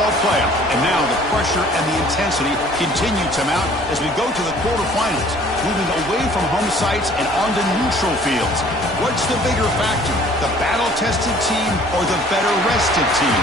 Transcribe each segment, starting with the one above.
Football playoff. And now the pressure and the intensity continue to mount as we go to the quarterfinals, moving away from home sites and onto neutral fields. What's the bigger factor, the battle-tested team or the better-rested team?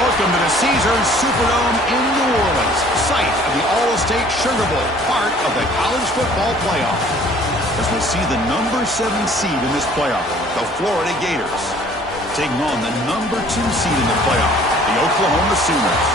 Welcome to the Caesars Superdome in New Orleans, site of the All-State Sugar Bowl, part of the college football playoff. As we see the number 7 seed in this playoff, the Florida Gators, taking on the number 2 seed in the playoff, the Oklahoma Sooners.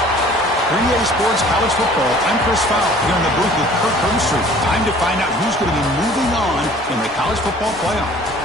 For EA Sports College Football, I'm Chris Fowle here in the booth with Kirk Herbstreit. Time to find out who's going to be moving on in the college football playoff.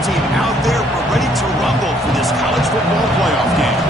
Team out there, we're ready to rumble for this college football playoff game.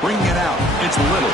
Bringing it out, it's Little.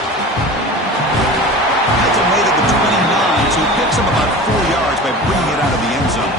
That's a made at the 29, so he picks him about 4 yards by bringing it out of the end zone.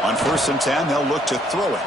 On 1st and 10, they'll look to throw it.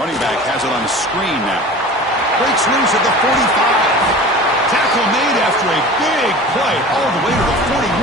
Running back has it on the screen now. Breaks loose at the 45. Tackle made after a big play all the way to the 41.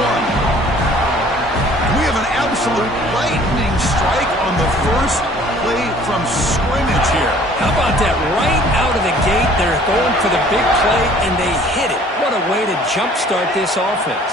We have an absolute lightning strike on the first play from scrimmage here. How about that? Right out of the gate, they're going for the big play, and they hit it. What a way to jumpstart this offense.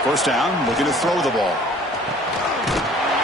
First down, looking to throw the ball.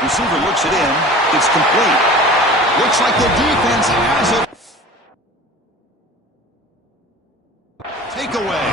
Receiver looks it in. It's complete. Looks like the defense has it. Takeaway.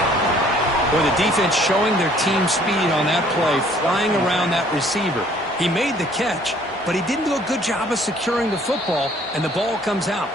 Boy, the defense showing their team speed on that play, flying around that receiver. He made the catch, but he didn't do a good job of securing the football, and the ball comes out.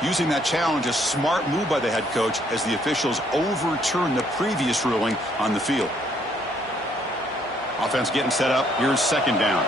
Using that challenge, a smart move by the head coach as the officials overturn the previous ruling on the field. Offense getting set up. Here's second down.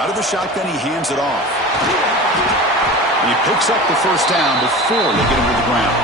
Out of the shotgun, he hands it off. And he picks up the first down before they get him to the ground.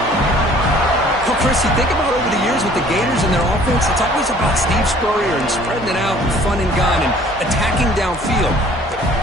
Well, Chris, you think about over the years with the Gators and their offense, it's always about Steve Spurrier and spreading it out and fun and gun and attacking downfield.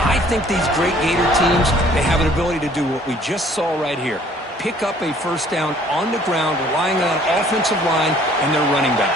I think these great Gator teams, they have an ability to do what we just saw right here. Pick up a first down on the ground, relying on an offensive line and their running back.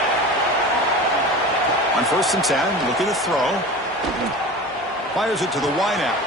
On 1st and 10, looking to throw. Fires it to the wideout.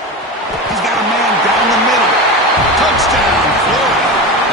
He's got a man down the middle. Touchdown, Florida,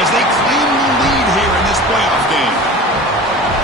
as they claim the lead here in this playoff game.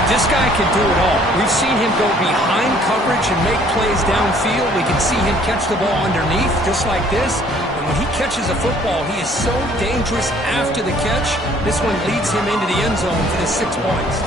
This guy can do it all. We've seen him go behind coverage and make plays downfield. We can see him catch the ball underneath, just like this. And when he catches a football, he is so dangerous after the catch. This one leads him into the end zone for the 6 points.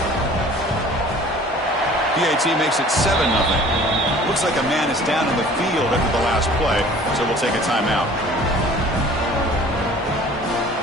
PAT makes it 7-0. Looks like a man is down in the field after the last play, so we'll take a timeout.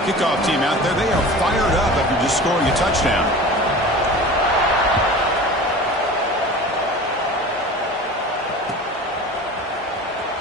Kickoff team out there, they are fired up after just scoring a touchdown.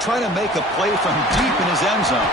Trying to make a play from deep in his end zone.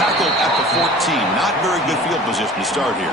Tackled at the 14. Not very good field position to start here.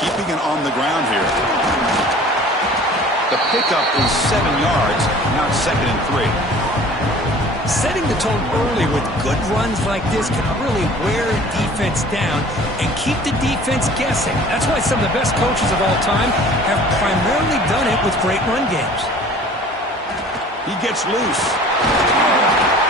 Keeping it on the ground here. The pickup is 7 yards. Now it's 2nd and 3. Setting the tone early with good runs like this can really wear a defense down and keep the defense guessing. That's why some of the best coaches of all time have primarily done it with great run games. He gets loose.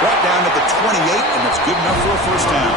Brought down at the 28, and that's good enough for a first down.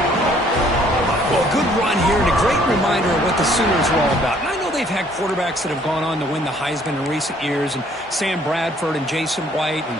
Well, a good run here and a great reminder of what the Sooners were all about. And I know they they've had quarterbacks that have gone on to win the Heisman in recent years, and Sam Bradford and Jason White and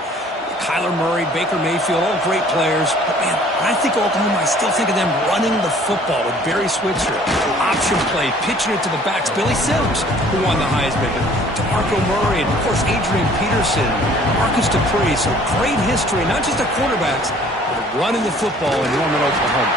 Kyler Murray, Baker Mayfield, all great players. But, man, when I think of Oklahoma, I still think of them running the football with Barry Switzer. Option play, pitching it to the backs. Billy Sims, who won the Heisman. But DeMarco Murray, and, of course, Adrian Peterson, Marcus Dupree. So great history, not just of quarterbacks, but of running the football in Norman, Oklahoma.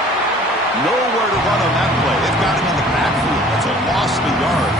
Nowhere to run on that play. They've got him in the backfield. That's a loss of a yard.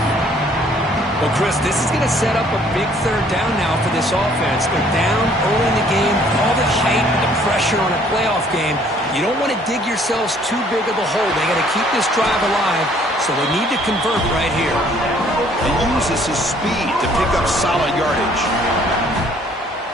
Well, Chris, this is going to set up a big third down now for this offense. They're down early in the game. All the hype and the pressure on a playoff game. You don't want to dig yourselves too big of a hole. They got to keep this drive alive, so they need to convert right here. And uses his speed to pick up solid yardage.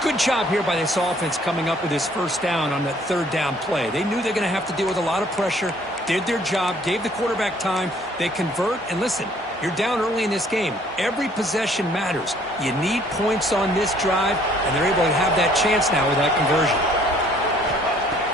Good job here by this offense coming up with this first down on that third down play. They knew they're going to have to deal with a lot of pressure, did their job, gave the quarterback time. They convert, and listen, you're down early in this game. Every possession matters. You need points on this drive, and they're able to have that chance now with that conversion.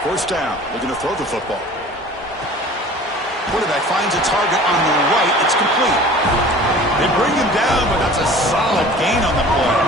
First down. Looking to throw the football. Quarterback finds a target on the right. It's complete. They bring him down, but that's a solid gain on the play.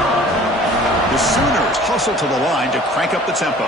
The Sooners hustle to the line to crank up the tempo.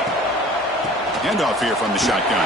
Handoff here from the shotgun.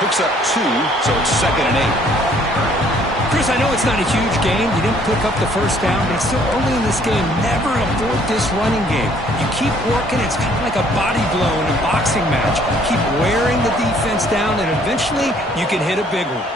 Picks up 2, so it's 2nd and 8. Chris, I know it's not a huge game. You didn't pick up the first down, but it's still early in this game. Never abort this running game. You keep working. It's kind of like a body blow in a boxing match. Keep wearing the defense down, and eventually you can hit a big one.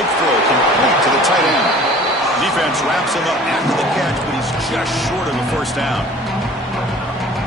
Big throw complete to the tight end. Defense wraps him up after the catch, but he's just short of the first down.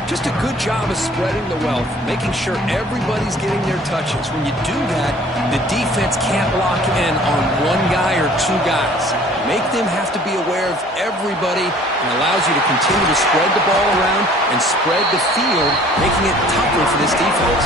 Just a good job of spreading the wealth, making sure everybody's getting their touches. When you do that, the defense can't lock in on one guy or two guys. Make them have to be aware of everybody and allows you to continue to spread the ball around and spread the field, making it tougher for this defense.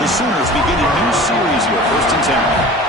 The Sooners begin a new series here, 1st and 10.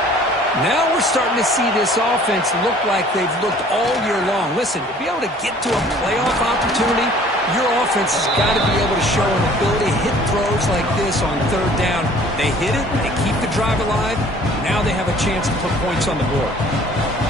Now we're starting to see this offense look like they've looked all year long. Listen, to be able to get to a playoff opportunity, your offense has got to be able to show an ability to hit throws like this on third down. They hit it, they keep the drive alive. Now they have a chance to put points on the board.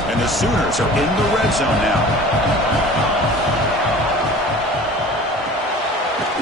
And the Sooners are in the red zone now.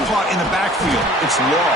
Caught in the backfield, it's Law.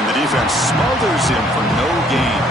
And the defense smothers him for no gain.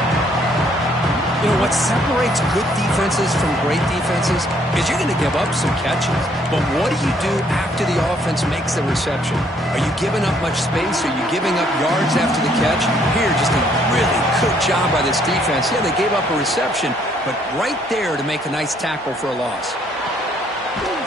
You know, what separates good defenses from great defenses is you're going to give up some catches. But what do you do after the offense makes the reception? Are you giving up much space? Are you giving up yards after the catch? Here, just a really good job by this defense. Yeah, they gave up a reception, but right there to make a nice tackle for a loss.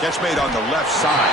Catch made on the left side.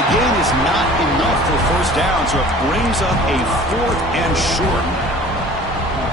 The gain is not enough for first down, so it brings up a 4th and short.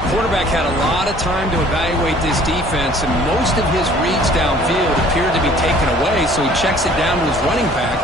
Quarterback had a lot of time to evaluate this defense, and most of his reads downfield appeared to be taken away, so he checks it down to his running back.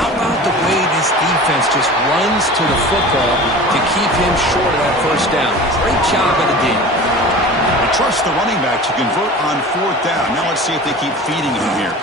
How about the way this defense just runs to the football to keep him short of that first down? Great job by the D. They trust the running back to convert on 4th down. Now let's see if they keep feeding him here.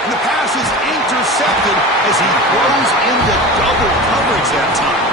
And the pass is intercepted as he goes into double coverage that time.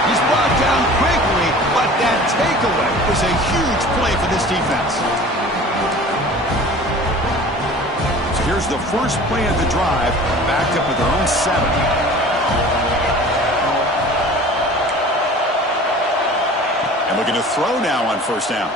He's brought down quickly, but that takeaway is a huge play for this defense. So here's the first play of the drive, backed up with their own 7. And looking to throw now on first down.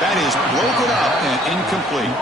That is broken up and incomplete.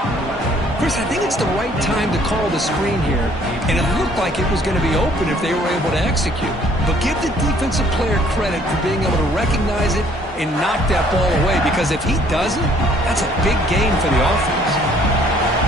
Chris, I think it's the right time to call the screen here, and it looked like it was going to be open if they were able to execute. But give the defensive player credit for being able to recognize it and knock that ball away, because if he doesn't, that's a big gain for the offense.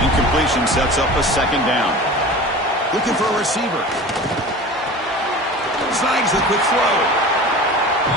Incompletion sets up a 2nd down. Looking for a receiver. Snags the quick throw.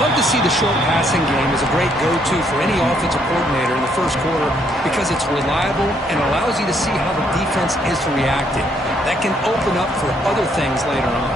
Love to see the short passing game as a great go-to for any offensive coordinator in the first quarter because it's reliable and allows you to see how the defense is reacting. That can open up for other things later on.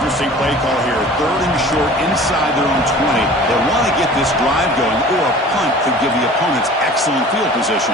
Interesting play call here. 3rd and short inside their own 20. They want to get this drive going, or a punt could give the opponents excellent field position.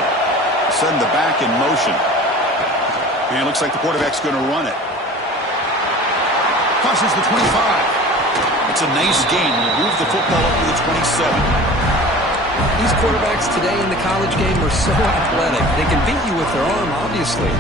Send the back in motion. And it looks like the quarterback's going to run it. Crosses the 25. It's a nice gain. We'll move the football up to the 27. These quarterbacks today in the college game are so athletic. They can beat you with their arm, obviously.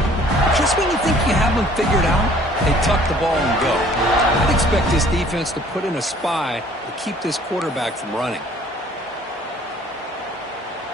Just when you think you have them figured out, they tuck the ball and go. I'd expect this defense to put in a spy to keep this quarterback from running.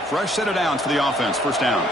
Fresh set of downs for the offense. First down.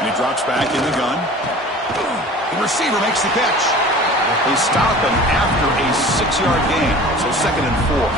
And he drops back in the gun. The receiver makes the catch. They stop him after a 6-yard gain. So 2nd and 4.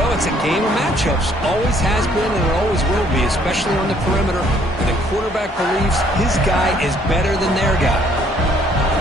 Well, it's a game of matchups. Always has been and it always will be, especially on the perimeter. And the quarterback believes his guy is better than their guy.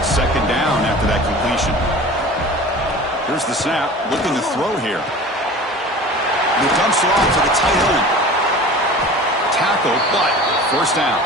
2nd down after that completion. Here's the snap. Looking to throw here. He dumps it off to the tight end. Tackle, but first down.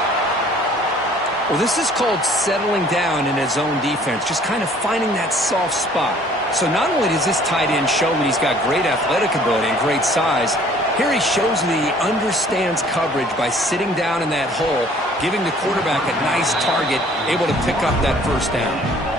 Well, this is called settling down in his own defense, just kind of finding that soft spot. So not only does this tight end show that he's got great athletic ability and great size, here he shows that he understands coverage by sitting down in that hole, giving the quarterback a nice target, able to pick up that first down.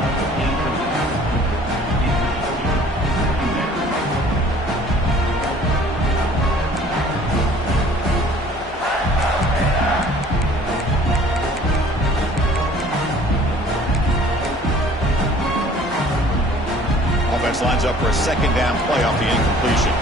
Lines up for a 2nd down play off the incompletion.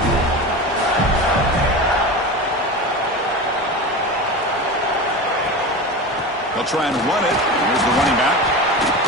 They'll try and run it. Here's the running back.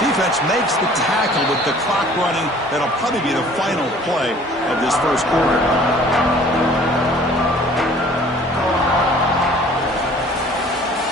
Defense makes the tackle with the clock running. That'll probably be the final play of this first quarter.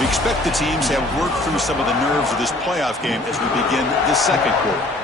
We expect the teams to have worked through some of the nerves of this playoff game as we begin the second quarter.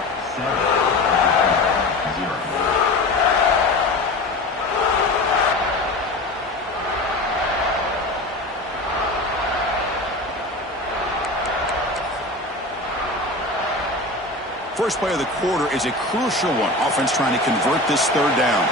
First play of the quarter is a crucial one. Offense trying to convert this 3rd down.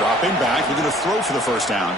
Dropping back, looking to throw for the first down.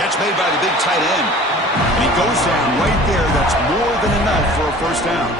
Catch made by the big tight end. And he goes down right there. That's more than enough for a first down.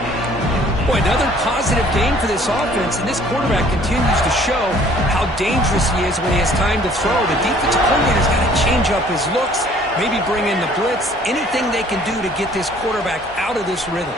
Boy, another positive game for this offense, and this quarterback continues to show how dangerous he is when he has time to throw. The defensive coordinator's got to change up his looks, maybe bring in the blitz, anything they can do to get this quarterback out of this rhythm.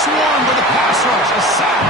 Swarmed with a pass rush, a sack.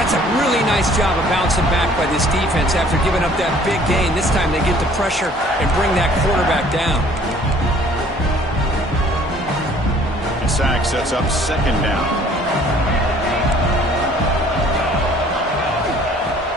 That's a really nice job of bouncing back by this defense after giving up that big gain. This time they get the pressure and bring that quarterback down. The sack sets up 2nd down.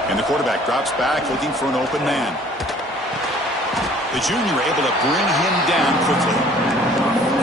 And the quarterback drops back looking for an open man. The junior able to bring him down quickly.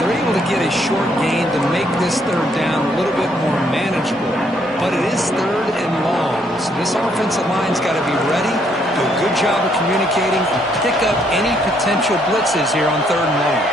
They're able to get a short gain to make this 3rd down a little bit more manageable. But it is 3rd and long. So this offensive line's got to be ready, do a good job of communicating, and pick up any potential blitzes here on 3rd and long.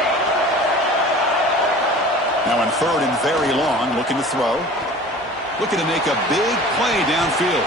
Now on 3rd and very long, looking to throw. Looking to make a big play downfield.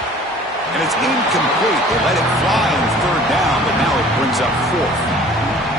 And it's incomplete. They let it fly on 3rd down, but now it brings up 4th.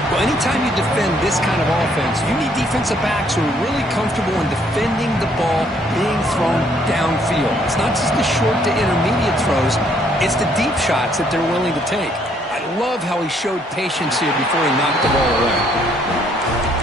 Well, anytime you defend this kind of offense, you need defensive backs who are really comfortable in defending the ball being thrown downfield. It's not just the short to intermediate throws, it's the deep shots that they're willing to take. I love how he showed patience here before he knocked the ball away.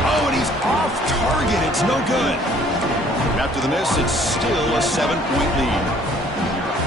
Oh, and he's off target. It's no good. After the miss, it's still a 7-point lead.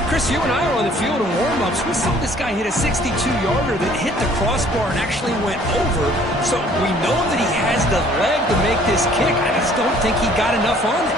Chris, you and I were on the field in warm-ups. We saw this guy hit a 62-yarder that hit the crossbar and actually went over. So we know that he has the leg to make this kick. I just don't think he got enough on it.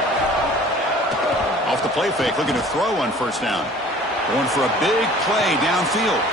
Off the play fake, looking to throw on 1st down. Going for a big play downfield.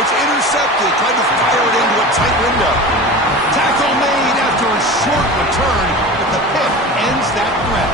It's intercepted. Tried to fire it into a tight window. Tackle made after a short return, but the pick ends that threat.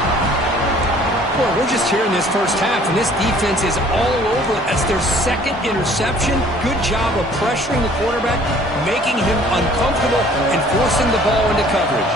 Well, we're just here in this first half, and this defense is all over. That's their 2nd interception. Good job of pressuring the quarterback, making him uncomfortable, and forcing the ball into coverage.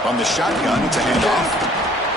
From the shotgun, it's a handoff.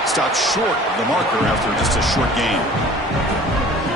Stopped short of the marker after just a short gain.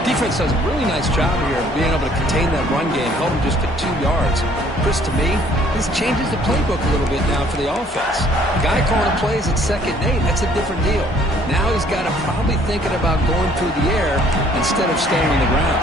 Defense does a really nice job here of being able to contain that run game, held him just to 2 yards. Chris, to me, this changes the playbook a little bit now for the offense. Guy calling plays at 2nd and 8, that's a different deal. Now he's got to probably thinking about going through the air instead of staying on the ground.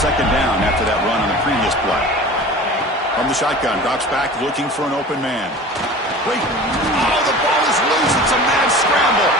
2nd down after that run on the previous play. From the shotgun, drops back looking for an open man. Great. Oh, the ball is loose. It's a mad scramble.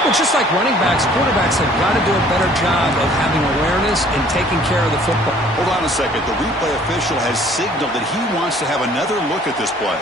Well, just like running backs, quarterbacks have got to do a better job of having awareness and taking care of the football. Hold on a second. The replay official has signaled that he wants to have another look at this play.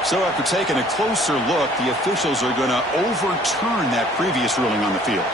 So after taking a closer look, the officials are going to overturn that previous ruling on the field.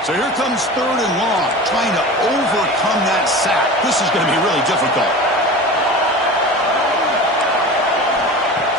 So here comes 3rd and long, trying to overcome that sack. This is going to be really difficult.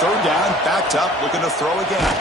3rd down, backed up, looking to throw again.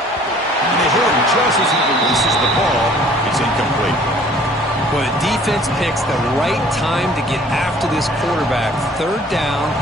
And they hit him just as he releases the ball. It's incomplete. Well, the defense picks the right time to get after this quarterback. 3rd down,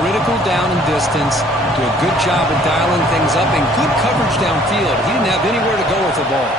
critical down and distance. Do a good job of dialing things up and good coverage downfield. He didn't have anywhere to go with the ball.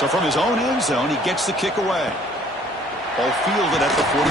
So from his own end zone, he gets the kick away. Ball fielded at the 45.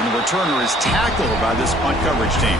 And the returner is tackled by this punt coverage team.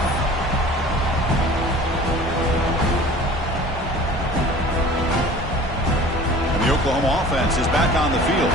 The Oklahoma offense is back on the field.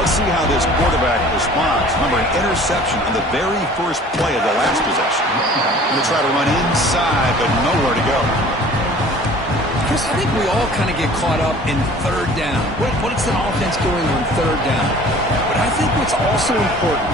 Let's see how this quarterback responds. Remember, an interception on the very first play of the last possession. Going to try to run inside, but nowhere to go. Chris, I think we all kind of get caught up in 3rd down. What is an offense doing on 3rd down? But I think what's also important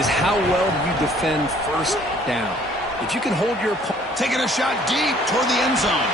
is how well do you defend 1st down. If you can hold your opponent. Taking a shot deep toward the end zone.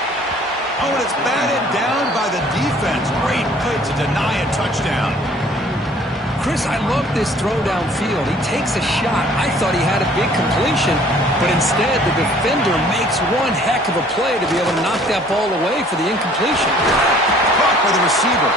Oh, and it's batted down by the defense. Great play to deny a touchdown. Chris, I love this throw downfield. He takes a shot. I thought he had a big completion, but instead the defender makes one heck of a play to be able to knock that ball away for the incompletion. Caught by the receiver.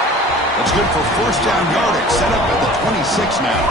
That's good for 1st down yardage. Set up at the 26 now.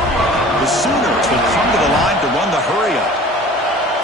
The Sooners will come to the line to run the hurry up.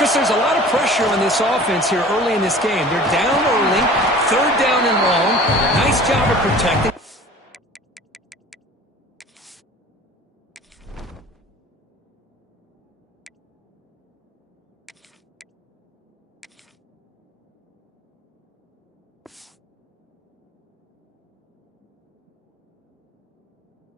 Chris, there's a lot of pressure on this offense here early in this game. They're down early, 3rd down and long. Nice job of protecting.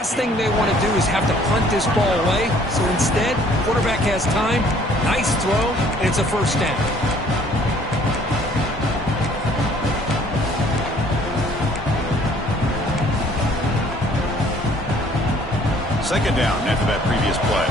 Last thing they want to do is have to punt this ball away. So instead, quarterback has time. Nice throw, and it's a 1st down. Second down after that previous play.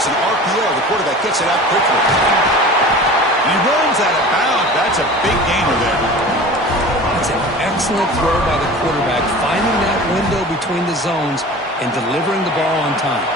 It's an RPO. The quarterback gets it out quickly. And he runs out of bounds. That's a big gainer there. That's an excellent throw by the quarterback, finding that window between the zones and delivering the ball on time.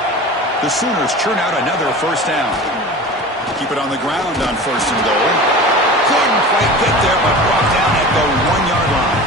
The Sooners churn out another 1st down. Keep it on the ground on 1st and goal. Couldn't quite get there, but brought down at the 1-yard line.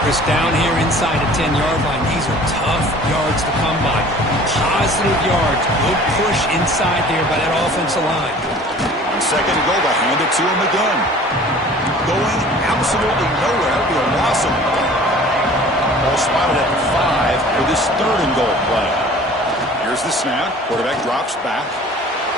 Chris, down here inside the 10-yard line, these are tough yards to come by. Positive yards, good push inside there by that offensive line. On 2nd and goal, they hand it to him again. Going absolutely nowhere. That'll be a loss of ball spotted at the 5 for this 3rd and goal play. Here's the snap. Quarterback drops back.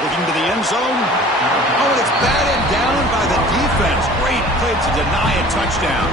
Looking to the end zone. Oh, and it's batted down by the defense. Great play to deny a touchdown.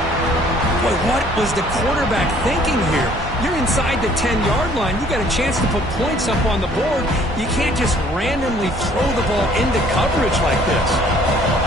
Boy, what was the quarterback thinking here? You're inside the 10-yard line. You got a chance to put points up on the board. You can't just randomly throw the ball into coverage like this.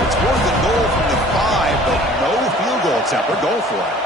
It's 4th and goal from the 5, but no field goal attempt. Or go for it.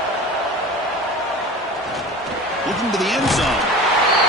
Looking to the end zone.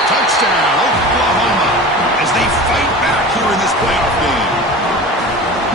Touchdown, Oklahoma, as they fight back here in this playoff game.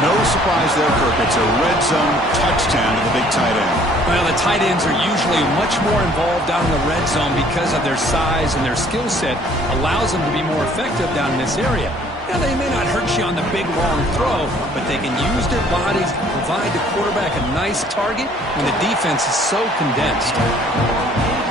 No surprise there, Kirk. It's a red zone touchdown to the big tight end. Well, the tight ends are usually much more involved down in the red zone because of their size and their skill set allows them to be more effective down in this area. Now, they may not hurt you on the big, long throw, but they can use their bodies to provide the quarterback a nice target when the defense is so condensed.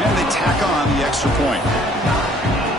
And they tack on the extra point.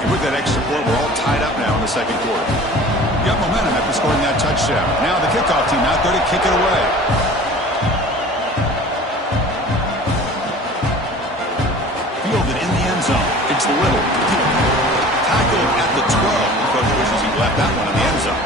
And with that extra point. We're all tied up now in the second quarter. Got momentum after scoring that touchdown. Now the kickoff team out there to kick it away. Fielded in the end zone. It's Little. Tackled at the 12. The coach wishes he left that one in the end zone.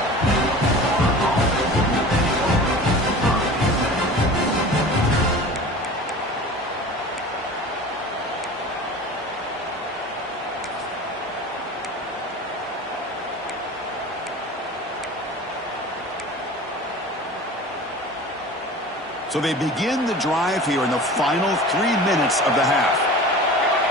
So they begin the drive here in the final 3 minutes of the half.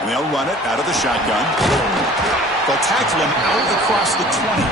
And they'll run it out of the shotgun. They'll tackle him out across the 20.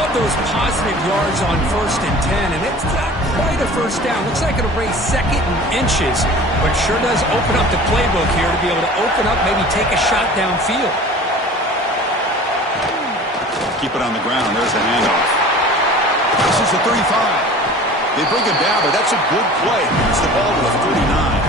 Love those positive yards on 1st and 10, and it's not quite a first down. Looks like it'll bring 2nd and inches, but sure does open up the playbook here to be able to open up, maybe take a shot downfield. Keep it on the ground. There's the handoff. This is the 35. They bring it down, but that's a good play. It's the ball to the 39.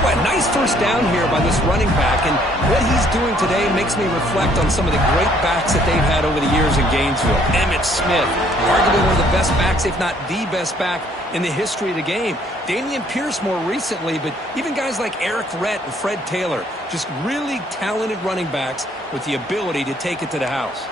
What a nice first down here by this running back, and what he's doing today makes me reflect on some of the great backs that they've had over the years in Gainesville. Emmitt Smith, arguably one of the best backs, if not the best back in the history of the game. Dameon Pierce more recently, but even guys like Eric Rhett and Fred Taylor, just really talented running backs with the ability to take it to the house.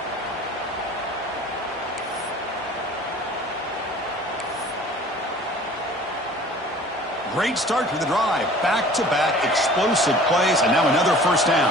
Great start to the drive. Back-to-back explosive plays, and now another first down.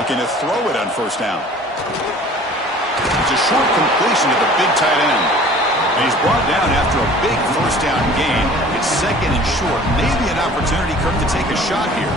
Looking to throw it on first down. It's a short completion to the big tight end. And he's brought down after a big first down gain. It's 2nd and short. Maybe an opportunity, Kirk, to take a shot here.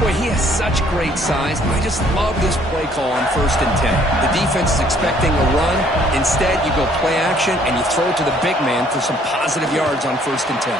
Boy, he has such great size. I just love this play call on 1st and 10. The defense is expecting a run. Instead, you go play action, and you throw it to the big man for some positive yards on 1st and 10.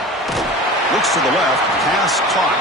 Looks to the left. Pass caught.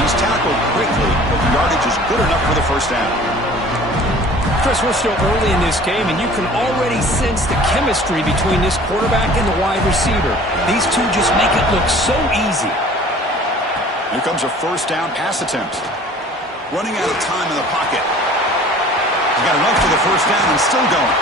He's tackled quickly, but the yardage is good enough for the first down. Chris, we're still early in this game, and you can already sense the chemistry between this quarterback and the wide receiver. These two just make it look so easy. Here comes a first down pass attempt. Running out of time in the pocket. He got enough for the first down and still going.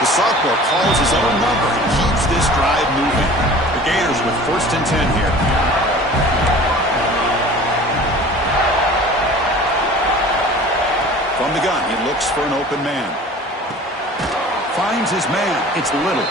The sophomore calls his own number and keeps this drive moving. The Gators with 1st and 10 here. From the gun, he looks for an open man. Finds his man. It's Little.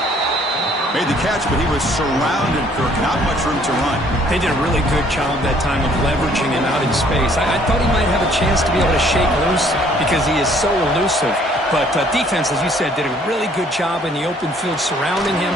Made the catch, but he was surrounded, Kirk. Not much room to run. They did a really good job that time of leveraging him out in space. I thought he might have a chance to be able to shake loose because he is so elusive. But defense, as you said, did a really good job in the open field surrounding him.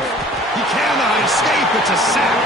He cannot escape. It's a sack.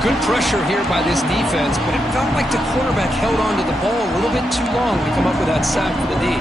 Good pressure here by this defense, but it felt like the quarterback held on to the ball a little bit too long to come up with that sack for the D.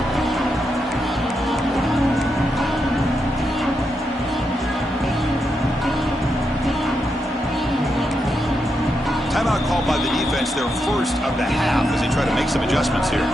Timeout called by the defense, their first of the half, as they try to make some adjustments here.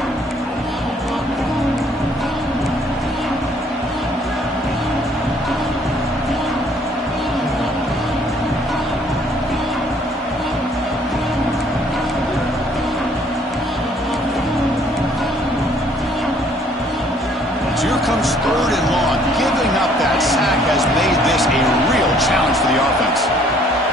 Here comes 3rd and long. Giving up that sack has made this a real challenge for the offense.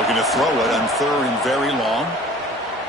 Looking to throw it on 3rd and very long.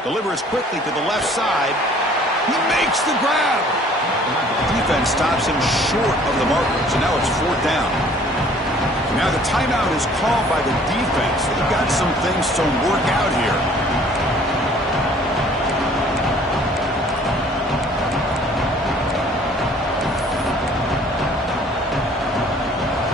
Delivers quickly to the left side. He makes the grab. Defense stops him short of the marker, so now it's 4th down. Now the timeout is called by the defense. They've got some things to work out here.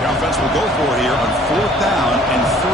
Offense will go for it here on 4th down and 3.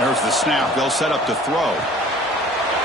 There's the snap. They'll set up to throw.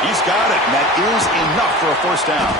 He's got it, and that is enough for a first down.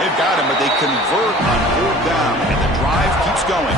They've got him, but they convert on 4th down, and the drive keeps going.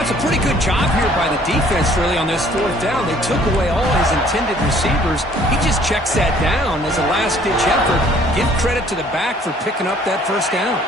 That's a pretty good job here by the defense, really, on this fourth down. They took away all his intended receivers. He just checks that down as a last-ditch effort. Give credit to the back for picking up that first down.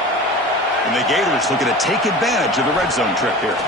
And the Gators looking to take advantage of the red zone trip here.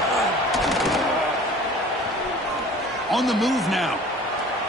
On the move now.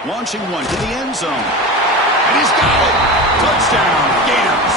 Launching one to the end zone. And he's got it. Touchdown, Gators.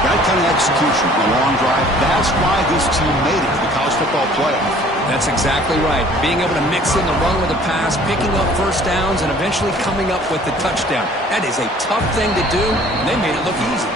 That kind of execution on a long drive, that's why this team made it to the college football playoff. That's exactly right. Being able to mix in the run with the pass, picking up first downs, and eventually coming up with the touchdown. That is a tough thing to do, and they made it look easy.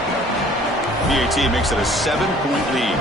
PAT makes it a 7-point lead.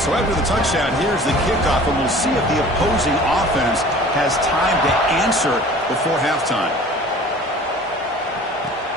So after the touchdown, here's the kickoff, and we'll see if the opposing offense has time to answer before halftime.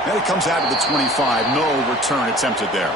And it comes out to the 25. No return attempted there.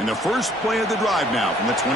In the first play of the drive now from the 25.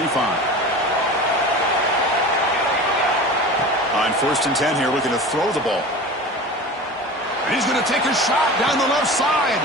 On 1st and 10 here, looking to throw the ball. And he's going to take a shot down the left side.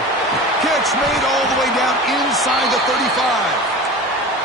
Catch made all the way down inside the 35.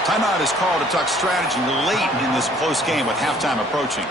Timeout is called to talk strategy late in this close game with halftime approaching.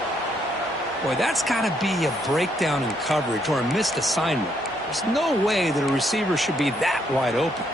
Boy, that's got to be a breakdown in coverage or a missed assignment. There's no way that a receiver should be that wide open.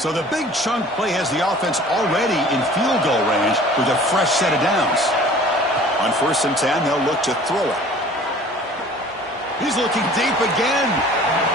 So the big chunk play has the offense already in field goal range with a fresh set of downs. On 1st and 10, they'll look to throw it. He's looking deep again.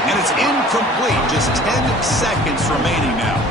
And it's incomplete. Just 10 seconds remaining now.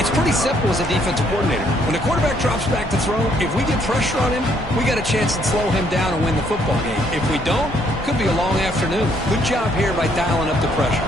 It's pretty simple as a defensive coordinator. When the quarterback drops back to throw, if we get pressure on him, we got a chance to slow him down and win the football game. If we don't, could be a long afternoon. Good job here by dialing up the pressure.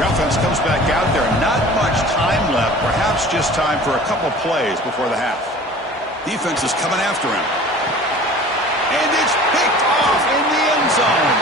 The offense comes back out there. Not much time left. Perhaps just time for a couple plays before the half. Defense is coming after him. And it's picked off in the end zone.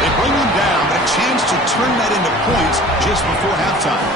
They bring him down, but a chance to turn that into points just before halftime.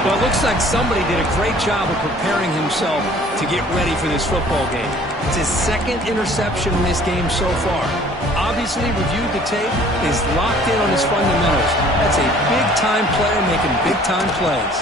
Well, it looks like somebody did a great job of preparing himself to get ready for this football game. It's his second interception in this game so far. Obviously reviewed the tape, is locked in on his fundamentals. That's a big-time player making big-time plays.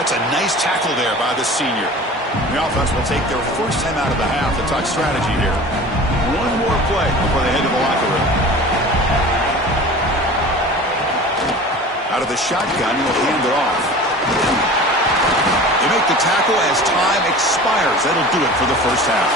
That's a nice tackle there by the senior. The offense will take their first time out of the half to talk strategy here. One more play before they head to the locker room. Out of the shotgun, he'll hand it off. They make the tackle as time expires. That'll do it for the first half.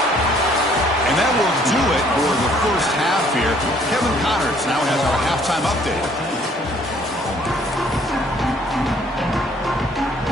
And that will do it for the first half here. Kevin Connors now has our halftime update.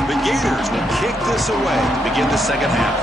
The Gators will kick this away to begin the second half.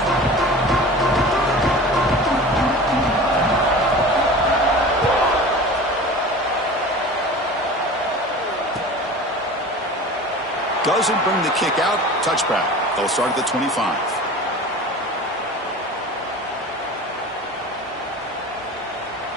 Doesn't bring the kick out. Touchback. They'll start at the 25.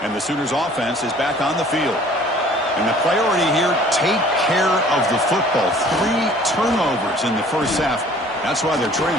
And the Sooners offense is back on the field. And the priority here, take care of the football. 3 turnovers in the first half. That's why they're trailing.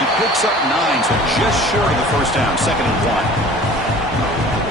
He picks up 9, so just short of the first down. 2nd and 1.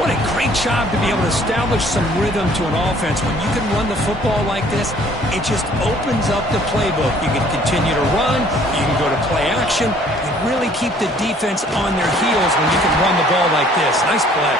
What a great job to be able to establish some rhythm to an offense. When you can run the football like this, it just opens up the playbook. You can continue to run. You can go to play action. You really keep the defense on their heels when you can run the ball like this. Nice play.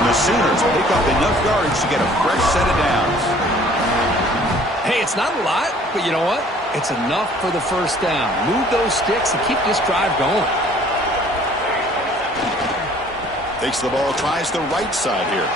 And the Sooners pick up enough yards to get a fresh set of downs. Hey, it's not a lot, but you know what? It's enough for the first down. Move those sticks and keep this drive going. Takes the ball, tries the right side here.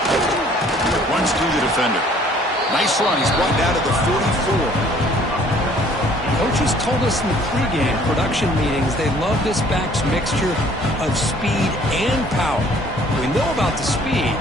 Runs through the defender. Nice run. He's brought down to the 44. Coaches told us in the pregame production meetings they love this back's mixture of speed and power. We know about the speed.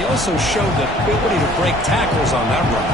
He also showed the ability to break tackles on that run.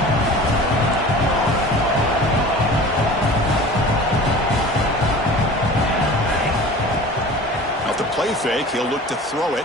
Now the play fake, he'll look to throw it.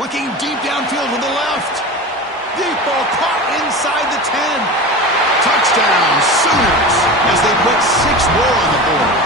Looking deep downfield with the left. Deep ball caught inside the 10. Touchdown, Sooners, as they put 6 more on the board.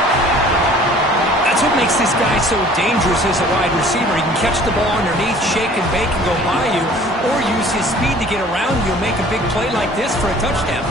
That's what makes this guy so dangerous as a wide receiver. He can catch the ball underneath, shake and bake and go by you, or use his speed to get around you and make a big play like this for a touchdown.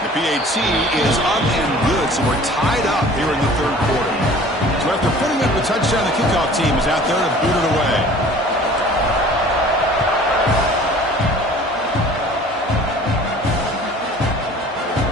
The PAT is up and good, so we're tied up here in the third quarter. So after putting up a touchdown, the kickoff team is out there to boot it away.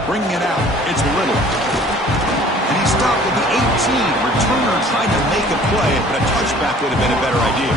Bringing it out, it's Little. And he stopped at the 18. Returner trying to make a play, but a touchback would have been a better idea.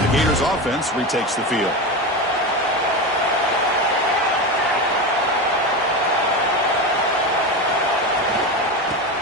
The Gators offense retakes the field.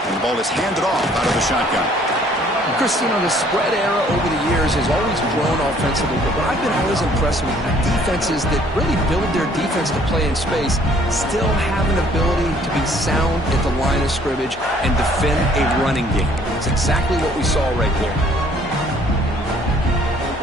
And the ball is handed off out of the shotgun. Christine, the spread era over the years has always grown offensively, but what I've been always impressed with defenses that really build their defense to play in space still have an ability to be sound at the line of scrimmage and defend a running game. It's exactly what we saw right there.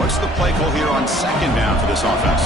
What's the play call here on second down for this offense?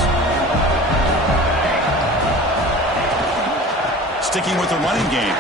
Sticking with the running game.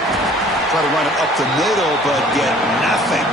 Try to run it up the middle, but get nothing.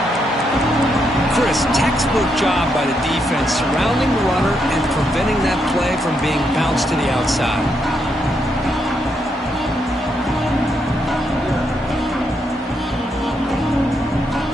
Chris, textbook job by the defense surrounding the runner and preventing that play from being bounced to the outside.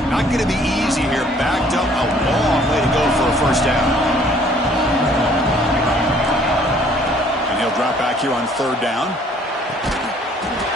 Not going to be easy here. Backed up, a long way to go for a first down. And he'll drop back here on third down.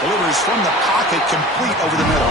Delivers from the pocket, complete over the middle.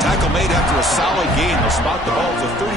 Tackle made after a solid gain. They'll spot the ball to 31.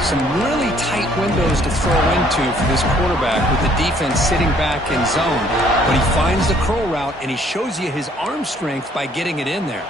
Some really tight windows to throw into for this quarterback with the defense sitting back in zone. But he finds the curl route, and he shows you his arm strength by getting it in there.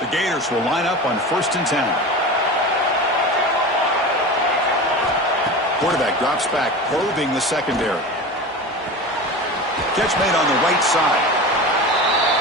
The Gators will line up on 1st and 10. Quarterback drops back, probing the secondary. Catch made on the right side.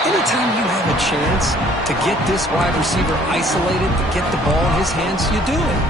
Anytime you have a chance to get this wide receiver isolated, to get the ball in his hands, you do it.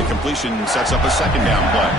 A completion sets up a second down play.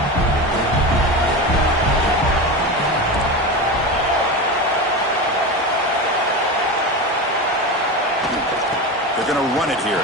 They're going to run it here.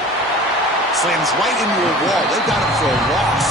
Slams right into a wall. They got him for a loss.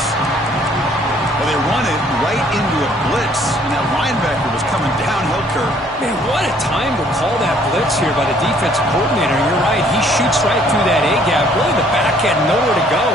Well, they run it right into a blitz, and that linebacker was coming downhill curve. Man, what a time to call that blitz here by the defensive coordinator. You're right, he shoots right through that A-gap. Really, the back had nowhere to go.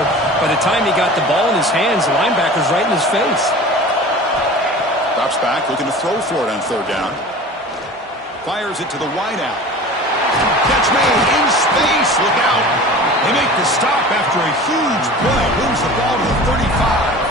By the time he got the ball in his hands, the linebacker's right in his face. Drops back, looking to throw for it on third down. Fires it to the wideout. Catch made in space. Look out. They make the stop after a huge play. Moves the ball to the 35.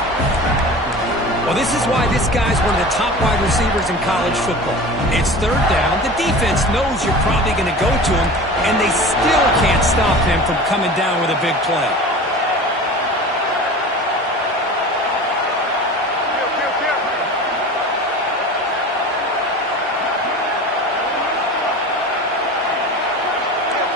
Well, this is why this guy's one of the top wide receivers in college football. It's third down. The defense knows you're probably going to go to him, and they still can't stop him from coming down with a big play.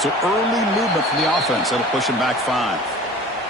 So early movement from the offense. That'll push him back 5.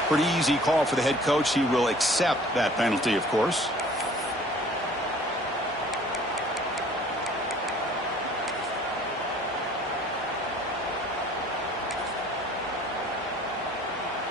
Pretty easy call for the head coach. He will accept that penalty, of course.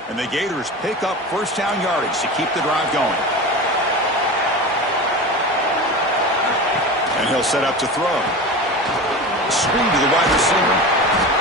And the Gators pick up first down yardage to keep the drive going. And he'll set up to throw. Screen to the wide receiver.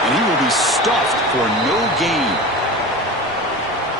And he will be stuffed for no gain.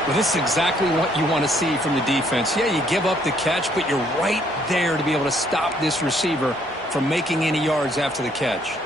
Well, this is exactly what you want to see from the defense. Yeah, you give up the catch, but you're right there to be able to stop this receiver from making any yards after the catch.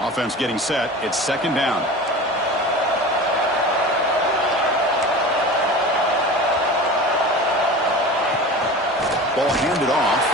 Offense getting set. It's second down. Ball handed off.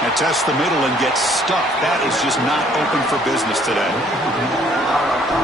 And tests the middle and gets stuck. That is just not open for business today.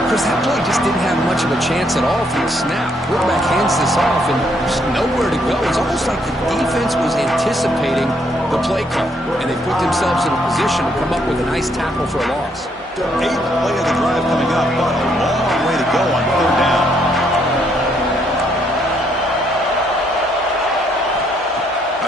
Chris, that play just didn't have much of a chance at all from the snap. Quarterback hands this off, and there's nowhere to go. It's almost like the defense was anticipating the play call, and they put themselves in a position to come up with a nice tackle for a loss. 8th play of the drive coming up, but a long way to go on 3rd down.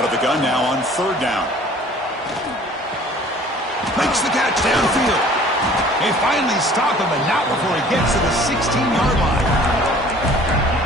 Out of the gun now on 3rd down. Makes the catch downfield. They finally stop him, but not before he gets to the 16-yard line.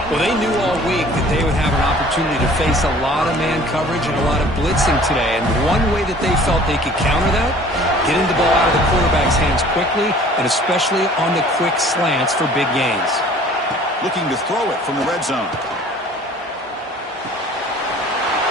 Well, they knew all week that they would have an opportunity to face a lot of man coverage and a lot of blitzing today. And one way that they felt they could counter that, getting the ball out of the quarterback's hands quickly, and especially on the quick slants for big gains. Looking to throw it from the red zone.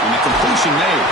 And the completion made.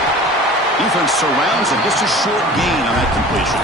Defense surrounds him. Just a short gain on that completion.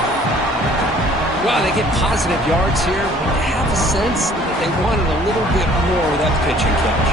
Well, they get positive yards here, but I have a sense that they wanted a little bit more with that pitch and catch.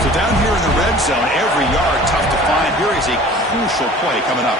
So down here in the red zone, every yard tough to find. Here is a crucial play coming up.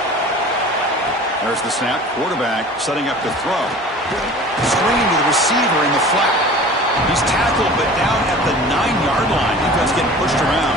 There's the snap. Quarterback setting up to throw. Screen to the receiver in the flat. He's tackled, but down at the 9-yard line. Defense getting pushed around.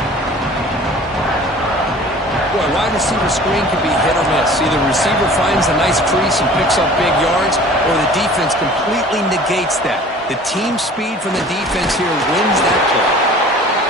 Boy, wide receiver screen can be hit or miss. Either receiver finds a nice crease and picks up big yards, or the defense completely negates that. The team speed from the defense here wins that play.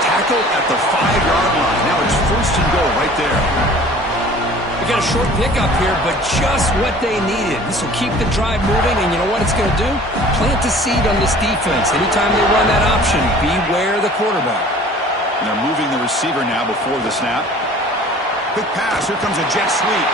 Tackled at the 5-yard line. Now it's 1st and goal right there. We got a short pickup here, but just what they needed. This will keep the drive moving, and you know what it's going to do? Plant a seed on this defense. Anytime they run that option, beware the quarterback. And they're moving the receiver now before the snap. Quick pass. Here comes a jet sweep.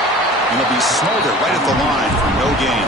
And it'll be smothered right at the line for no gain.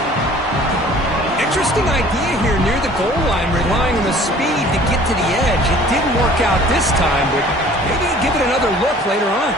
Interesting idea here near the goal line, relying on the speed to get to the edge. It didn't work out this time, but maybe give it another look later on.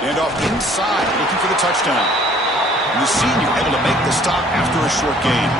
Hand off inside, looking for the touchdown. And the senior able to make the stop after a short gain.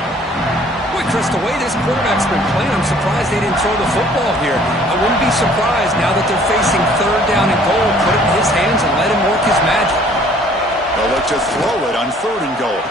Boy, Chris, the way this quarterback's been playing, I'm surprised they didn't throw the football here. I wouldn't be surprised now that they're facing 3rd down and goal. Put it in his hands and let him work his magic. They'll look to throw it on 3rd and goal.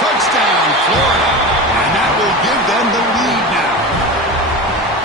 Touchdown, Florida. And that will give them the lead now.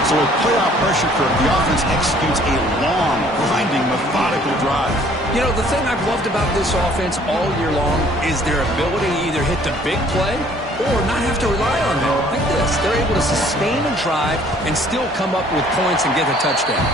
So with playoff pressure, the offense executes a long, grinding, methodical drive. You know, the thing I've loved about this offense all year long is their ability to either hit the big play or not have to rely on them. Like this, they're able to sustain a drive and still come up with points and get a touchdown.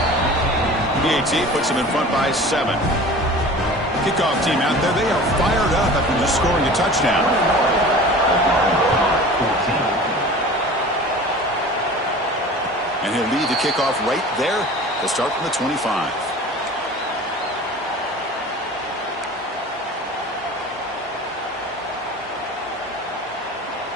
PAT puts them in front by 7. Kickoff team out there, they are fired up after just scoring a touchdown. And he'll lead the kickoff right there to start from the 25.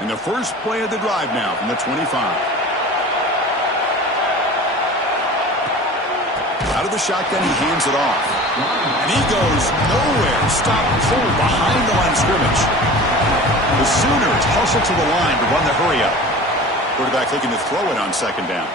And the first play of the drive now from the 25. Out of the shotgun, he hands it off. And he goes nowhere. Stop cold behind the line of scrimmage. The Sooners hustle to the line to run the hurry-up. Quarterback looking to throw it on 2nd down.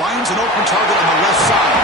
Finds an open target on the left side.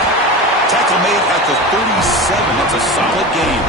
Tackle made at the 37. That's a solid gain.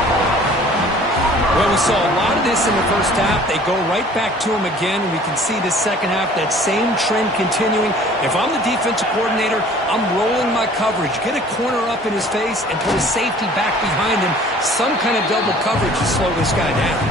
Well, we saw a lot of this in the first half. They go right back to him again, and we can see the second half, that same trend continuing. If I'm the defensive coordinator, I'm rolling my coverage. Get a corner up in his face and put a safety back behind him. Some kind of double coverage to slow this guy down.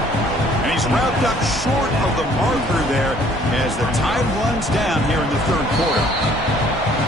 And he's wrapped up short of the marker there as the time runs down here in the 3rd quarter.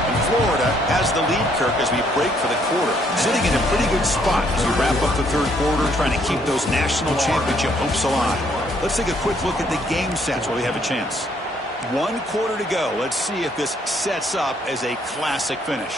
And Florida has the lead, Kirk, as we break for the quarter. Sitting in a pretty good spot as we wrap up the 3rd quarter, trying to keep those national championship hopes alive. Let's take a quick look at the game sets while we have a chance. 1 quarter to go. Let's see if this sets up as a classic finish.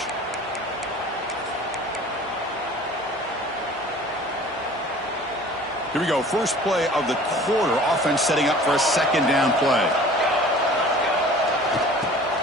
Here we go. First play of the quarter. Offense setting up for a 2nd down play.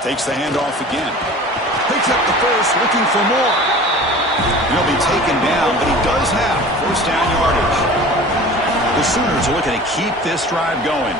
Takes the handoff again. Picks up the first, looking for more. He'll be taken down, but he does have 1st down yardage. The Sooners are looking to keep this drive going.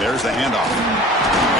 There's the handoff.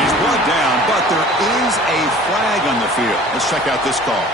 He's brought down, but there is a flag on the field. Let's check out this call.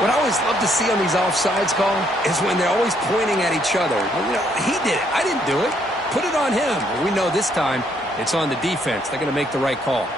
What I always love to see on these offsides call is when they're always pointing at each other. Well, you know, he did it. I didn't do it. Put it on him. Well, we know this time it's on the defense. They're going to make the right call.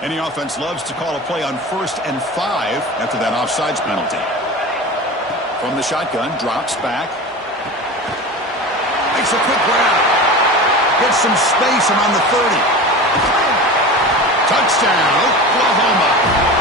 Any offense loves to call a play on 1st and 5 after that offsides penalty. From the shotgun, drops back. Makes a quick grab. Gets some space around the 30. Touchdown, Oklahoma.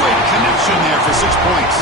Great connection there for 6 points.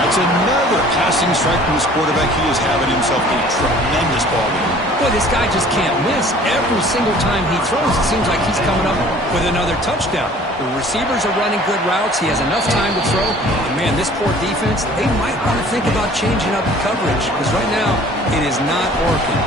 That's another passing strike from this quarterback. He is having himself a tremendous ball game. Boy, this guy just can't miss. Every single time he throws, it seems like he's coming up with another touchdown. The receivers are running good routes. He has enough time to throw. And, man, this poor defense, they might want to think about changing up coverage because right now it is not working.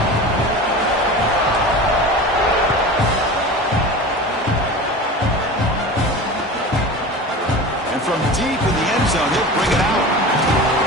And from deep in the end zone, he'll bring it out.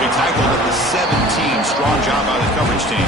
He tackled at the 17. Strong job by the coverage team.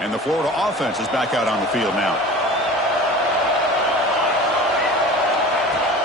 And the Florida offense is back out on the field now.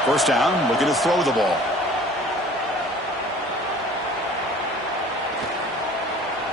First down, looking to throw the ball.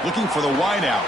Looking for the wide out.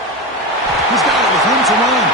He's got it with room to run.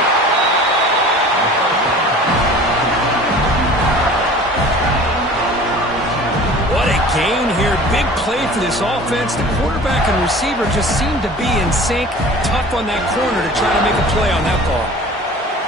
What a gain here. Big play for this offense. The quarterback and receiver just seem to be in sync. Tough on that corner to try to make a play on that ball.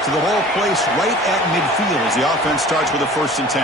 So the ball placed right at midfield as the offense starts with a 1st and 10.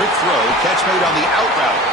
Quick throw, catch made on the out route.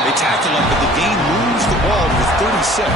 They tackle him, but the gain moves the ball to 36.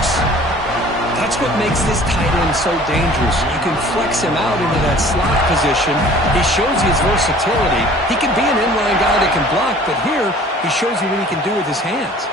That's what makes this tight end so dangerous. You can flex him out into that slot position. He shows you his versatility. He can be an inline guy that can block, but here he shows you what he can do with his hands.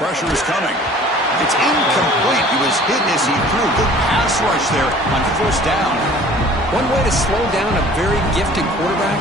Pressure is coming. It's incomplete. He was hit as he threw. Good pass rush there on 1st down. One way to slow down a very gifted quarterback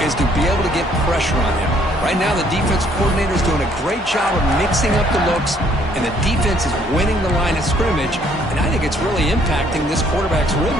is to be able to get pressure on him. Right now, the defense coordinator is doing a great job of mixing up the looks, and the defense is winning the line of scrimmage, and I think it's really impacting this quarterback's rhythm.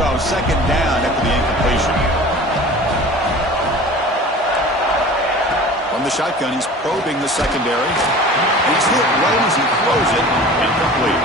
So, 2nd down after the incompletion. From the shotgun, he's probing the secondary. He's hit right as he throws it, incomplete.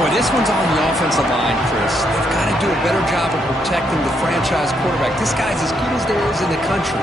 Boy, this one's on the offensive line, Chris. They've got to do a better job of protecting the franchise quarterback. This guy's as good as there is in the country,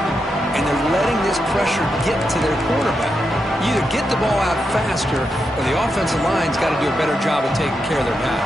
and they're letting this pressure get to their quarterback. You either get the ball out faster, or the offensive line's got to do a better job of taking care of their guy.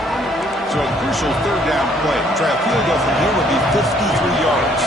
So a crucial 3rd down play. Try a field goal from here would be 53 yards.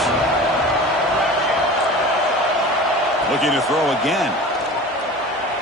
Looking to throw again.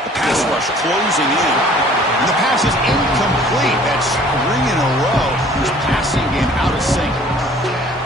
The pass rush closing in. And the pass is incomplete. That's 3 in a row. His passing game out of sync.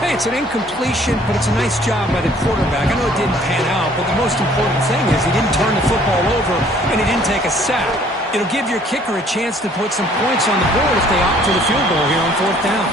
Hey, it's an incompletion, but it's a nice job by the quarterback. I know it didn't pan out, but the most important thing is he didn't turn the football over and he didn't take a sack. It'll give your kicker a chance to put some points on the board if they opt for the field goal here on 4th down.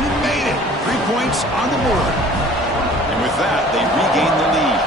He made it. 3 points on the board. And with that, they regain the lead.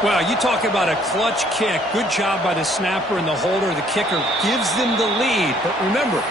Well, you talk about a clutch kick. Good job by the snapper and the holder. The kicker gives them the lead. But remember,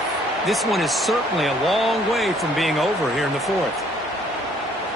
this one is certainly a long way from being over here in the 4th.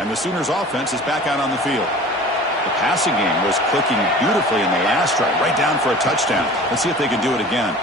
And the Sooners offense is back out on the field. The passing game was clicking beautifully in the last drive, right down for a touchdown. Let's see if they can do it again.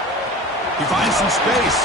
He finds some space.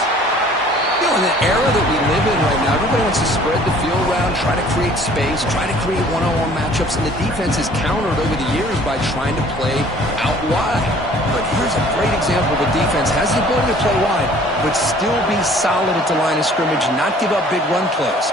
You know, in the era that we live in right now, everybody wants to spread the field around, try to create space, try to create one-on-one matchups, and the defense is countered over the years by trying to play out wide. But here's a great example of a defense has the ability to play wide, but still be solid at the line of scrimmage, not give up big run plays.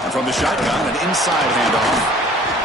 And from the shotgun, an inside handoff.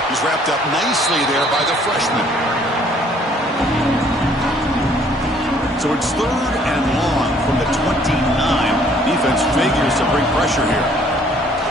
He's wrapped up nicely there by the freshman. So it's 3rd and long from the 29. Defense figures to bring pressure here.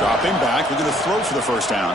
Dropping back, looking to throw for the 1st down.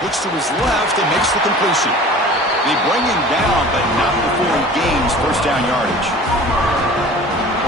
Looks to his left and makes the completion. They bring him down, but not before he gains 1st down yardage.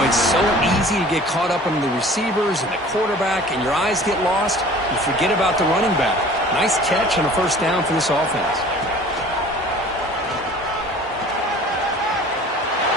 Well, It's so easy to get caught up in the receivers and the quarterback, and your eyes get lost. You forget about the running back. Nice catch and a first down for this offense.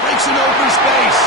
Breaks an open space.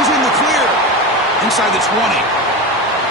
He's in the clear. Inside the 20.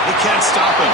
They can't stop him.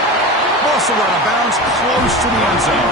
Ball's out of bounds, close to the end zone.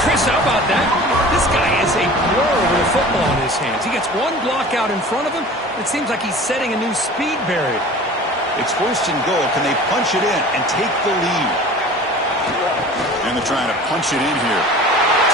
Chris, how about that? This guy is a blur with a football in his hands. He gets one block out in front of him. It seems like he's setting a new speed barrier. It's first and goal. Can they punch it in and take the lead? And they're trying to punch it in here.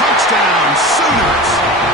Touchdown, Sooners!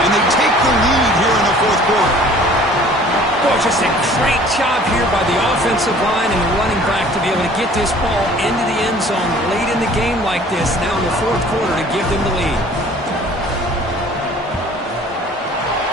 And they take the lead here in the fourth quarter. Boy, just a great job here by the offensive line and the running back to be able to get this ball into the end zone late in the game like this, now in the fourth quarter, to give them the lead.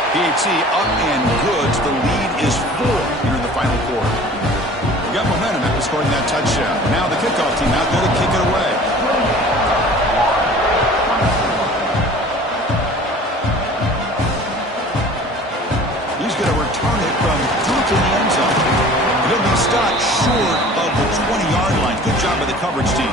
PAT up and good. The lead is 4 here in the final quarter. We got momentum after scoring that touchdown. Now the kickoff team out there to kick it away. He's going to return it from deep in the end zone. He'll be stopped short of the 20-yard line. Good job by the coverage team.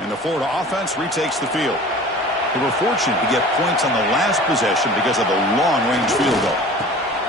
And the Florida offense retakes the field. They were fortunate to get points on the last possession because of a long-range field goal.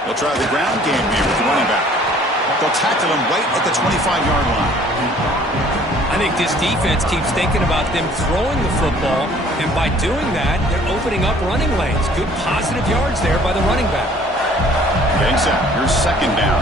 They'll try the ground game here with the running back. They'll tackle him right at the 25-yard line. I think this defense keeps thinking about them throwing the football, and by doing that, they're opening up running lanes. Good positive yards there by the running back. Getting set. Here's second down.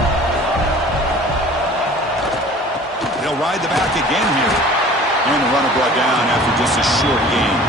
They'll ride the back again here. And the runner brought down after just a short gain.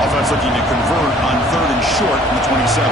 Offense looking to convert on third and short from the 27.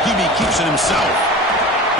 Hebe keeps it himself.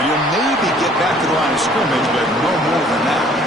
And he'll maybe get back to the line of scrimmage, but no more than that.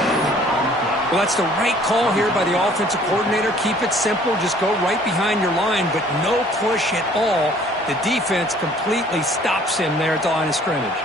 Well, that's the right call here by the offensive coordinator. Keep it simple. Just go right behind your line, but no push at all. The defense completely stops him there at the line of scrimmage.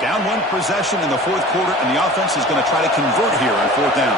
Down one possession in the fourth quarter, and the offense is going to try to convert here on fourth down.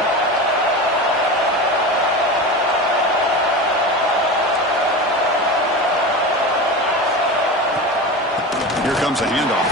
Here comes a handoff.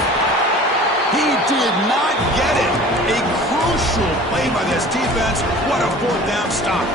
He did not get it. A crucial play by this defense. What a fourth down stop.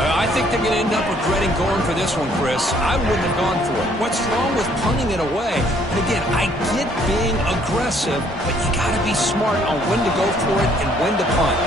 I think they're going to end up regretting going for this one, Chris. I wouldn't have gone for it. What's wrong with punting it away? And again, I get being aggressive, but you got to be smart on when to go for it and when to punt.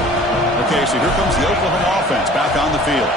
Okay, so here comes the Oklahoma offense back on the field.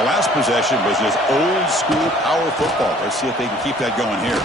The last possession was just old-school power football. Let's see if they can keep that going here.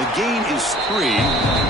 The gain is 3.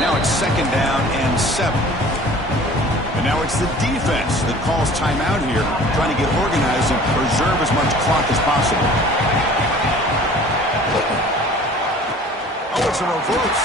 Now it's second down and 7. And now it's the defense that calls timeout here, trying to get organized and preserve as much clock as possible. Oh, it's a reverse.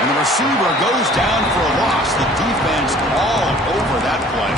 And the receiver goes down for a loss. The defense all over that play.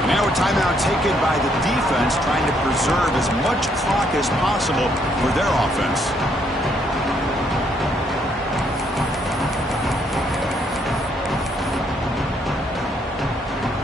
And now a timeout taken by the defense, trying to preserve as much clock as possible for their offense.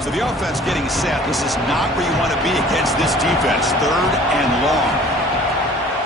So the offense getting set. This is not where you want to be against this defense. Third and long.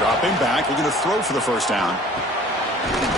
Dropping back, looking to throw for the first down.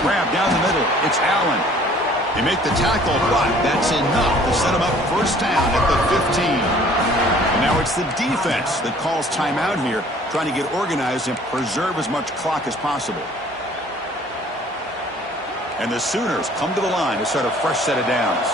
Grab down the middle. It's Allen. They make the tackle, but that's enough to set him up first down at the 15. And now it's the defense that calls timeout here, trying to get organized and preserve as much clock as possible. And the Sooners come to the line to start a fresh set of downs.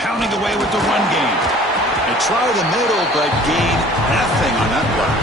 Pounding away with the run game. They try the middle, but gain nothing on that play.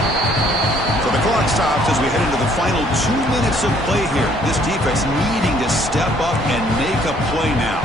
So the clock stops as we head into the final 2 minutes of play here. This defense needing to step up and make a play now.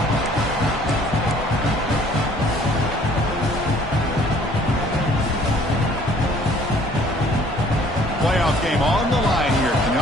Playoff game on the line here. Can the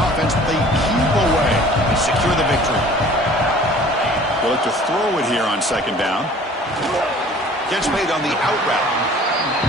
look to throw it here on second down. Catch made on the out route.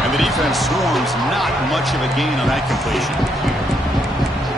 And the defense swarms, not much of a gain on that completion.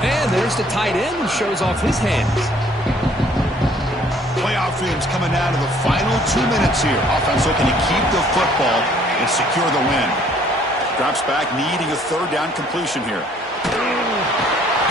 And there's the tight end who shows off his hands. Playoff games coming down to the final 2 minutes here. Offense looking to keep the football and secure the win. Drops back, needing a third down completion here.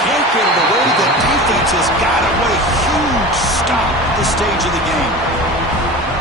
Can't get it away. The defense has got away. Huge stop at this stage of the game.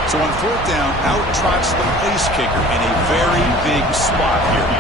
So on fourth down, out trots the place kicker in a very big spot here.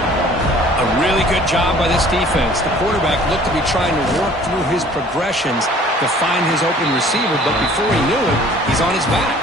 A really good job by this defense. The quarterback looked to be trying to work through his progressions to find his open receiver, but before he knew it, he's on his back.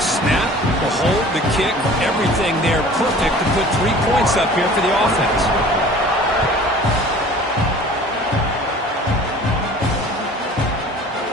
Snap, the hold, the kick, everything there perfect to put 3 points up here for the offense.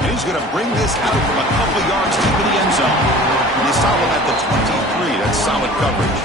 And he's going to bring this out from a couple of yards deep in the end zone. And they stop him at the 23. That's solid coverage.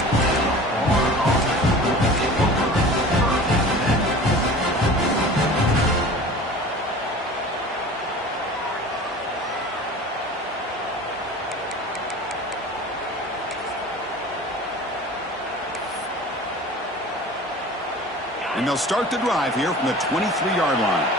And they'll start the drive here from the 23-yard line.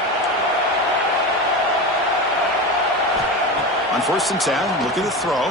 On 1st and 10, looking to throw.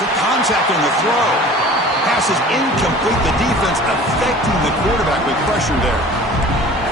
Took contact on the throw. Pass is incomplete. The defense affecting the quarterback with pressure there.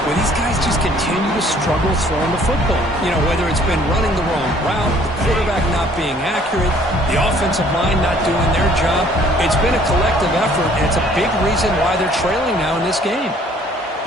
Well, these guys just continue to struggle throwing the football. You know, whether it's been running the wrong route, the quarterback not being accurate, the offensive line not doing their job. It's been a collective effort, and it's a big reason why they're trailing now in this game.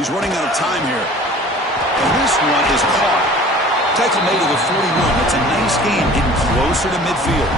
He's running out of time here. And this one is caught. Tackle made to the 41. It's a nice game getting closer to midfield.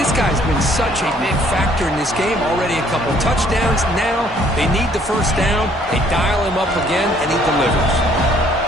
This guy's been such a big factor in this game. Already a couple touchdowns. Now they need the first down. They dial him up again, and he delivers.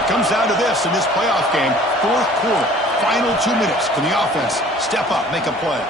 Comes down to this in this playoff game. 4th quarter. Final 2 minutes. Can the offense step up, make a play?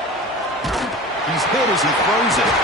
He's hit as he throws it.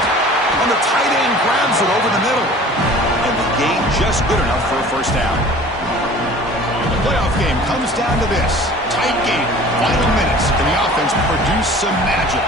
And the tight end grabs it over the middle. And the game just good enough for a first down. The playoff game comes down to this. Tight game. Final minutes. Can the offense produce some magic?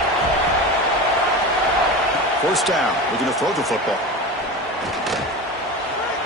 First down. We're going to throw the football.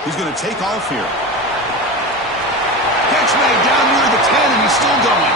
He's going to take off here. Catch made down near the 10, and he's still going.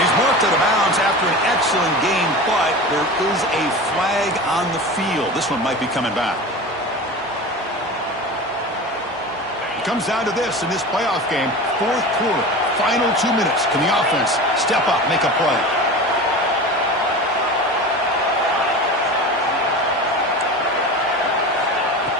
He's marked out of bounds after an excellent game, but there is a flag on the field. This one might be coming back. It comes down to this in this playoff game. 4th quarter. Final 2 minutes. Can the offense step up, make a play?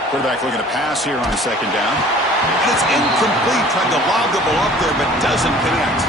Quarterback looking to pass here on second down. And it's incomplete. Trying to lob the ball up there, but doesn't connect.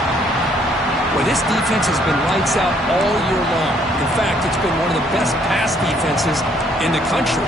Well, this defense has been lights out all year long. In fact, it's been one of the best pass defenses in the country.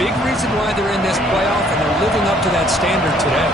Big reason why they're in this playoff, and they're living up to that standard today.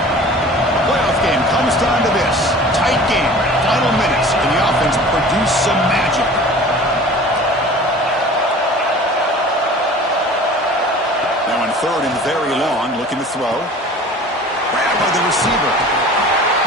Playoff game comes down to this. Tight game. Final minutes. Can the offense produce some magic? Now on 3rd and very long, looking to throw. Grabbed by the receiver.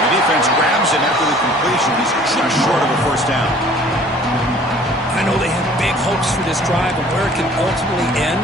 The defense grabs him after the completion. He's just short of a first down. I know they have big hopes for this drive and where it can ultimately end,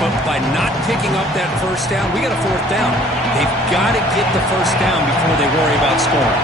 but by not picking up that first down, we got a 4th down. They've got to get the first down before they worry about scoring.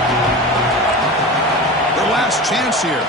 Their last chance here.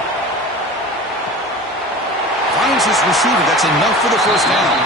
Finds his receiver. That's enough for the first down.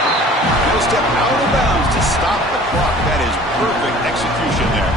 He'll step out of bounds to stop the clock. That is perfect execution there.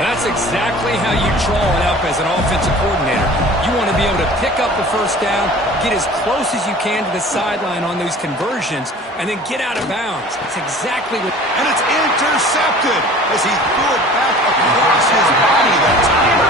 That's exactly how you draw it up as an offensive coordinator. You want to be able to pick up the first down, get as close as you can to the sideline on those conversions, and then get out of bounds. That's exactly what... And it's intercepted as he threw it back across his body that time.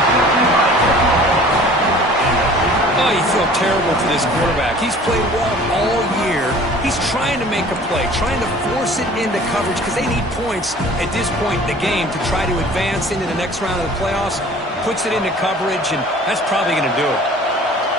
Oh, you feel terrible for this quarterback. He's played well all year. He's trying to make a play, trying to force it into coverage because they need points at this point in the game to try to advance into the next round of the playoffs. Puts it into coverage, and that's probably going to do it.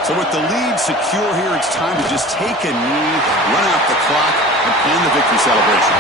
So with the lead secure here, it's time to just take a knee, run out the clock, and plan the victory celebration.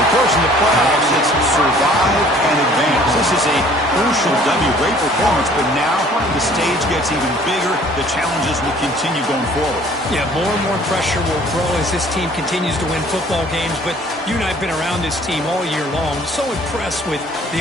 Of course, in the playoffs, it's survive and advance. This is a crucial W. Great performance, but now the stage gets even bigger. The challenges will continue going forward. Yeah, more and more pressure will grow as this team continues to win football games. But you and I have been around this team all year long. So impressed with the